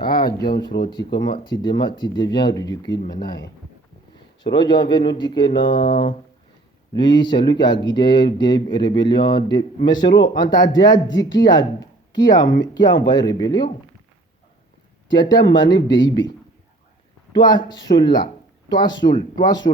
Ah, John Soro, tu deviens ridicule maintenant. Hein. Soro John veut nous dire que non, lui, c'est lui qui a guidé des rébellions. Mais Soro, on t'a déjà dit qui a envoyé rébellion. Tu étais manif de IB. Toi seul là, toi seul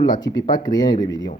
là, tu ne peux pas créer une rébellion.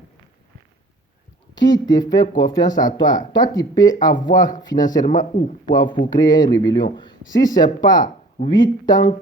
Qui te fait confiance à toi? Toi, tu peux avoir financièrement où pour créer une rébellion. Si ce n'est pas 8 ans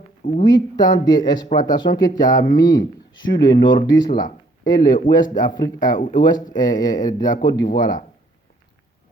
d'exploitation que tu as mis sur le nordiste là et le ouest d'Afrique, ouest de la Côte d'Ivoire là.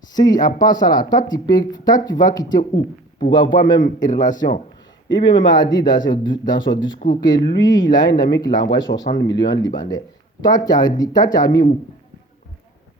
Si à part ça là, toi tu vas quitter où pour avoir même une relation. Il même a dit dans son discours que lui, il a un ami qui l'a envoyé 60 millions de Libanais. Toi, tu as mis où?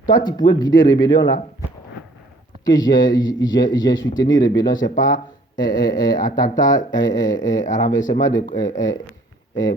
Toi, tu pouvais guider rébellion là. Que j'ai soutenu rébellion, c'est pas attentat, renversement de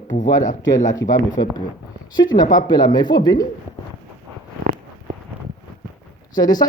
pouvoir actuel là qui va me faire peur. Si tu n'as pas peur là, mais il faut venir. C'est de ça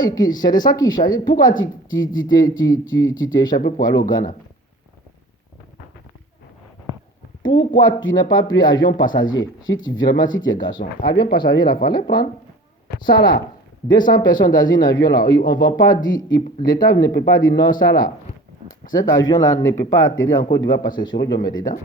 qu'il s'agit. Pourquoi tu t'es échappé pour aller au Ghana? Pourquoi tu n'as pas pris avion passager? Si tu es garçon. Avion passager, il fallait prendre. Ça là, 200 personnes dans un avion là, on va pas dire, l'État ne peut pas dire non, ça là. Cet avion là ne peut pas atterrir en Côte d'Ivoire parce que sur le met dedans.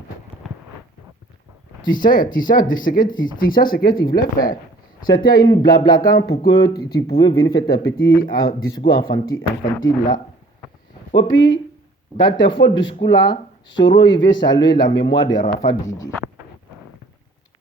Tu sais ce que tu voulais faire. C'était une blablacan pour que tu pouvais venir faire un petit discours infantile là. Et puis, dans tes faux discours là, Soro il veut saluer la mémoire de Rafat Didier.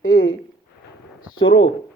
Et Soro,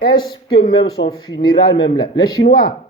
est-ce que même son funérail même là, les Chinois,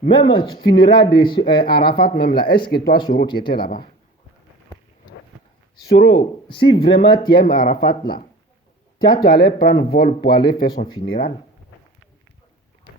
même funérail de Arafat même là, est-ce que toi Soro tu étais là-bas? Soro, si vraiment tu aimes Arafat là, tu allais prendre vol pour aller faire son funérail.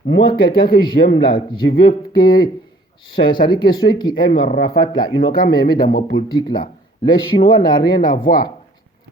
Moi, quelqu'un que j'aime là, je veux que, ça dit que ceux qui aiment Arafat là, ils n'ont qu'à m'aimer dans ma politique là. Les Chinois n'ont rien à voir.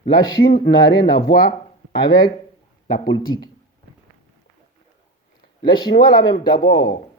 La Chine n'a rien à voir avec la politique. Les Chinois là même d'abord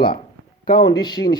là, quand on dit Chine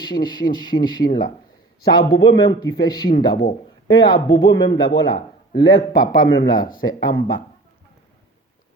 là, c'est à Bobo même qui fait Chine d'abord. Et à Bobo même d'abord là, les papa même là, c'est Amba.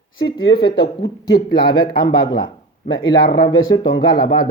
Si tu veux faire ta coup de tête là avec Amba là, mais il a renversé ton gars là-bas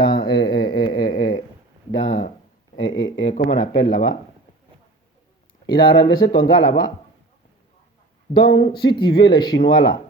comment on appelle là-bas? Il a renversé ton gars là-bas. Donc, si tu veux les Chinois là,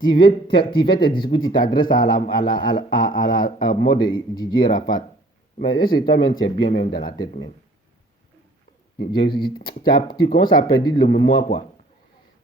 tu fais tes discours, tu t'adresses à la mode de Didier Rafat. Mais est-ce que toi-même, tu es bien même dans la tête même? Tu commences à perdre le mémoire quoi.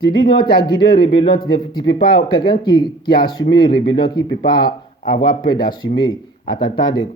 Tu dis non, tu as guidé une rébellion, tu peux pas, quelqu'un qui a assumé une rébellion, qui ne peut pas avoir peur d'assumer à t'attendre de...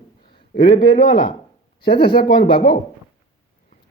Rébellion là, c'est ça contre Gbagbo.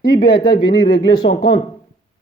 IB était venu régler son compte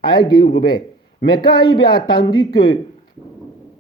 avec Guy Robert. Mais quand IB a attendu que,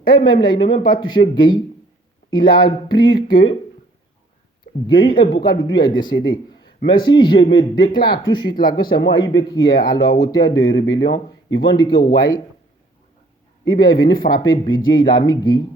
et même là, il n'a même pas touché Guy, il a appris que Guy et Bouka Doudou est décédé. Mais si je me déclare tout de suite là que c'est moi IB qui est à la hauteur de rébellion, ils vont dire que ouais, IB est venu frapper Bédier, il a mis Guy.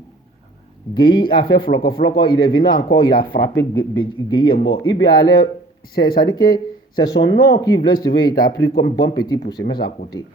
Guy a fait floco, il est venu encore, il a frappé Guy est mort. IB allait, ça dit que c'est son nom qui voulait se voir, il t'a pris comme bon petit pour se mettre à côté.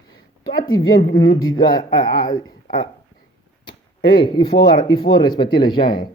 Toi, tu viens nous dire, il faut respecter les gens. Hein.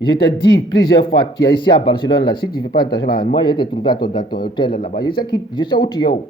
Je te dis plusieurs fois, tu es ici à Barcelone, là, si tu ne fais pas attention, là, moi, je vais te trouver dans ton hôtel là-bas. Je sais où tu es. Où.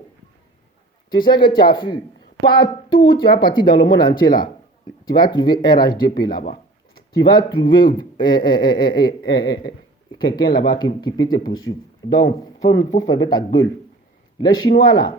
Tu sais que tu as fui. Partout, tu vas partir dans le monde entier, là. Tu vas trouver RHDP là-bas. Tu vas trouver quelqu'un là-bas qui peut te poursuivre. Donc, il faut fermer ta gueule. Les Chinois, là,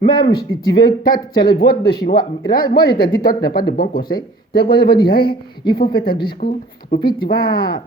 même si tu veux, c'est le vote des Chinois. Là, moi, je te dis, toi, tu n'as pas de bons conseils. Tes conseils vont dire, hey, il faut faire ton discours. Et puis, tu vas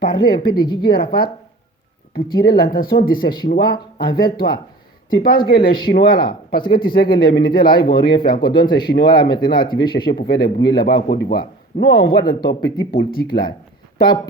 parler un peu de Didier Arafat pour tirer l'attention de ces Chinois envers toi. Tu penses que les Chinois, là, parce que tu sais que les militaires, là, ils vont rien faire encore. Donc, ces Chinois, là, maintenant, tu veux chercher pour faire des bruits là-bas en Côte d'Ivoire. Nous, on voit dans ton petit politique, là, ta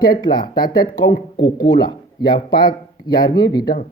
tête, là, ta tête comme Coco, là, il n'y a rien dedans.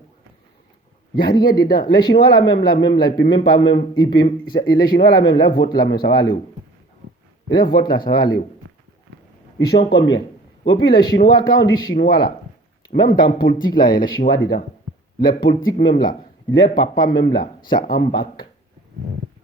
Il n'y a rien dedans. Les Chinois là même, ils peuvent même pas même. Les Chinois là même, leur vote là même, ça va aller où? Leur vote là, ça va aller où? Ils sont combien? Et puis les Chinois, quand on dit Chinois là, même dans la politique là, il y a les Chinois dedans. Les politiques même là, les papas même là, ça embarque.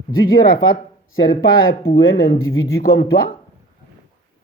Didier Rafat, ce n'est pas pour un individu comme toi.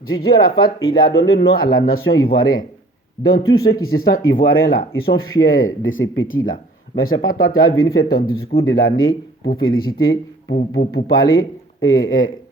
Didier Rafat, il a donné nom à la nation ivoirienne. Donc tous ceux qui se sentent ivoiriens là, ils sont fiers de ces petits là. Mais ce n'est pas toi qui as venu faire ton discours de l'année pour féliciter, pour parler.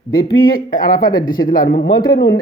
Depuis Arafat est décédé là, montre-nous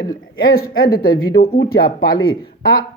un de tes vidéos où tu as parlé. Ah,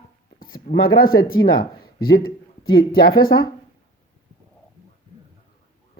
ma grande sœur Tina, tu as fait ça?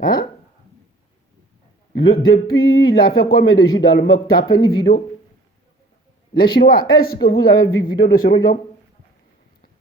Hein? Depuis, il a fait combien de jours dans le mock? Tu as fait une vidéo? Les Chinois, est-ce que vous avez vu une vidéo de ce royaume?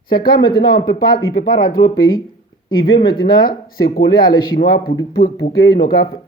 C'est quand maintenant il ne peut pas rentrer au pays. Il veut maintenant se coller à les Chinois pour qu'ils n'ont qu'à.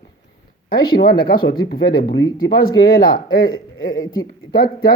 Un Chinois n'a qu'à sortir pour faire des bruits. Tu penses que là,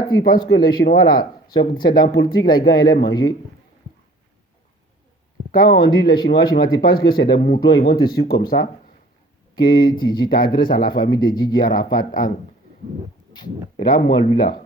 tu penses que les Chinois là, c'est dans la politique là, ils gagnent les manger. Quand on dit les Chinois, tu penses que c'est des moutons, ils vont te suivre comme ça? Que tu t'adresses à la famille de Didier Arafat. Regarde-moi lui là.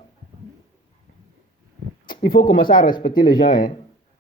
Il faut commencer à respecter les gens. Hein.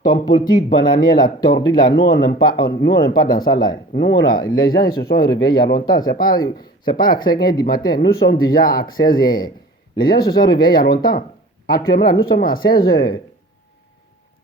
Ton petit bananier là, tordu là, nous on n'aime pas dans ça là. Nous, les gens ils se sont réveillés il y a longtemps. C'est pas à 5h du matin. Nous sommes déjà à 16h. Les gens se sont réveillés il y a longtemps. Actuellement là, nous sommes à 16h.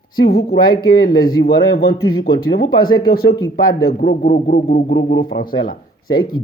Si vous croyez que les Ivoiriens vont toujours continuer, vous pensez que ceux qui parlent de gros français là, c'est eux qui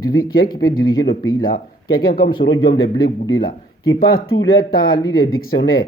peuvent diriger le pays là. Quelqu'un comme Soro Diom de Blé Goudé là, qui passe tout le temps à lire les dictionnaires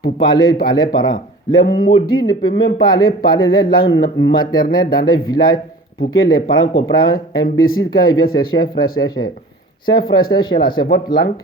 pour parler à leurs parents. Les maudits ne peuvent même pas aller parler les langues maternelles dans les villages pour que les parents comprennent. Imbécile quand ils viennent chercher frère, chercher. Ces frères, chercher là, c'est votre langue.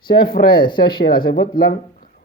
Ces frères, chercher là, c'est votre langue.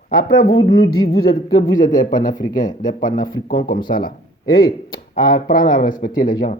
Après, vous nous dites que vous êtes des panafricains, des panafricains comme ça là. Et apprendre à respecter les gens.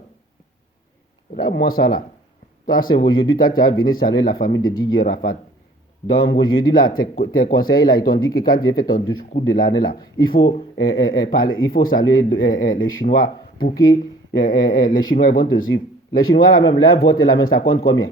Regarde-moi ça là. Toi, c'est aujourd'hui, tu as venu saluer la famille de Didier Rafat. Donc aujourd'hui, là, tes conseillers, là, ils t'ont dit que quand tu as fait ton discours de l'année, là, il faut saluer les Chinois pour que les Chinois vont te suivre. Les Chinois, là, même, leur vote, là, même, ça compte combien?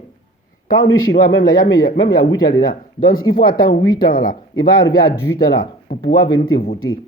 Quand on est Chinois, même, là, il y a 8 ans dedans. Donc, il faut attendre 8 ans, là. Il va arriver à 18 ans, là, pour pouvoir venir te voter.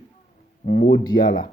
Maudia, là.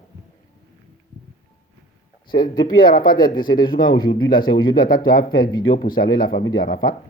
Depuis Arafat est décédé, aujourd'hui, là, c'est aujourd'hui, là, tu as fait une vidéo pour saluer la famille d'Arafat.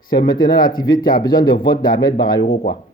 C'est maintenant là, tu as besoin de vote d'Ahmed Bagayoko, quoi.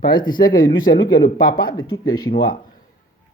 Parce que tu sais que lui, c'est lui qui est le papa de tous les Chinois.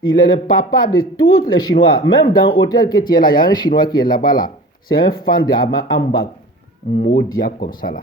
Il est le papa de tous les Chinois. Même dans l'hôtel que tu es là, il y a un Chinois qui est là-bas, là. C'est un fan de Ambak. Maudia comme ça, là.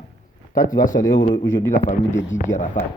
Toi, tu vas saluer aujourd'hui la famille de Didier Rafat.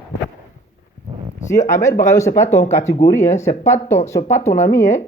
Si Ahmed Bagayoko, ce n'est pas ton catégorie, hein, ce n'est pas ton ami, hein.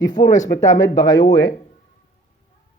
Il faut respecter Ahmed Bagayoko, hein.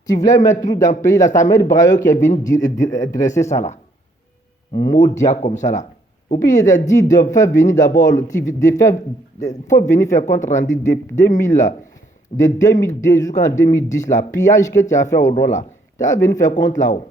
Tu voulais mettre tout dans le pays, là, ta mère Brayo qui est venu dresser ça là. Maudia comme ça là. Et puis il a dit de faire venir d'abord, il faut venir faire compte rendu de 2000 là, de 2002 jusqu'en 2010 là, pillage que tu as fait au droit là. Tu as venu faire compte là-haut.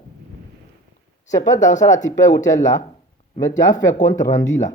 C'est pas dans ça là, tu payes hôtel là, mais tu as fait compte rendu là.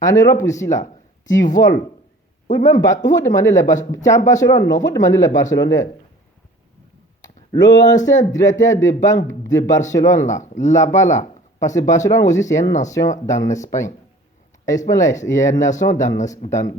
En Europe ici là, tu voles. Oui, même, il faut demander les Barcelonais. Tu es en Barcelone, non? Il faut demander les Barcelonais. L'ancien directeur de banque de Barcelone, là-bas, là, parce que Barcelone aussi, c'est une nation dans l'Espagne. Espagne, là, il y a une nation dans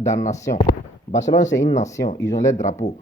la nation. Barcelone, c'est une nation, ils ont les drapeaux.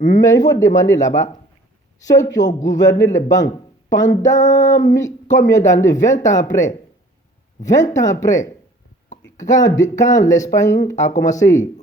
Mais il faut demander là-bas, ceux qui ont gouverné les banques pendant combien d'années? 20 ans après. 20 ans après, quand l'Espagne a commencé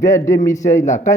vers 2016, là, quand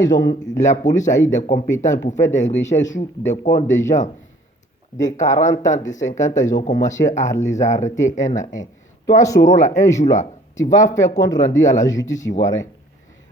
la police a eu des compétences pour faire des recherches sur des comptes des gens de 40 ans, de 50 ans, ils ont commencé à les arrêter un à un. Toi, Soro, là, un jour, là, tu vas faire compte rendu à la justice ivoirienne.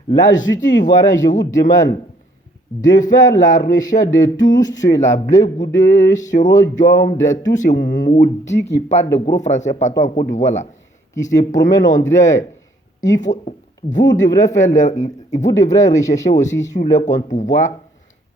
La justice ivoirienne, je vous demande de faire la recherche de tous ceux-là, Blé Goudé, Soro Diom, de tous ces maudits qui parlent de gros français partout en Côte d'Ivoire, là, qui se promènent, on dirait, vous devrez rechercher aussi sur leur compte pour voir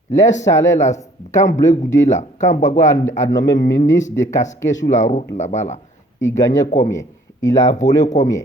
les salaires là, quand Blé Goudé là, quand Bagbo a nommé ministre des casquettes sur la route là-bas là, il gagnait combien? Il a volé combien?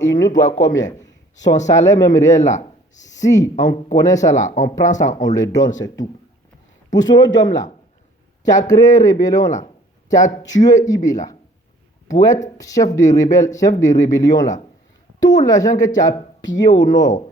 Il nous doit combien? Son salaire même réel là, si on connaît ça là, on prend ça, on le donne, c'est tout. Pour Soro Diom là, qui a créé rébellion là, qui a tué Ibé là, pour être chef de rébellion là, tout l'argent que tu as pillé au nord,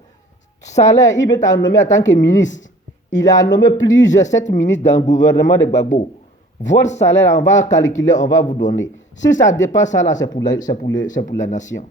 salaire, il veut t'en nommer en tant que ministre. Il a nommé plusieurs 7 ministres dans le gouvernement de Gbagbo. Votre salaire, on va calculer, on va vous donner. Si ça dépasse ça, là, c'est pour la nation.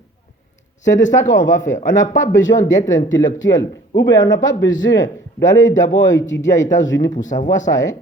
C'est de ça qu'on va faire. On n'a pas besoin d'être intellectuel. Ou bien on n'a pas besoin d'aller d'abord étudier aux États-Unis pour savoir ça. Hein?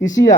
Ici,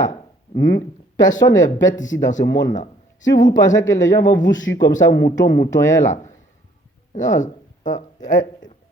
personne n'est bête ici dans ce monde-là. Si vous pensez que les gens vont vous suivre comme ça, mouton, là. Non,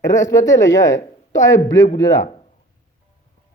respectez les gens. Hein. Toi, un blé là.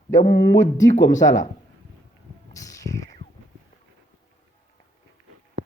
Des maudits comme ça, là.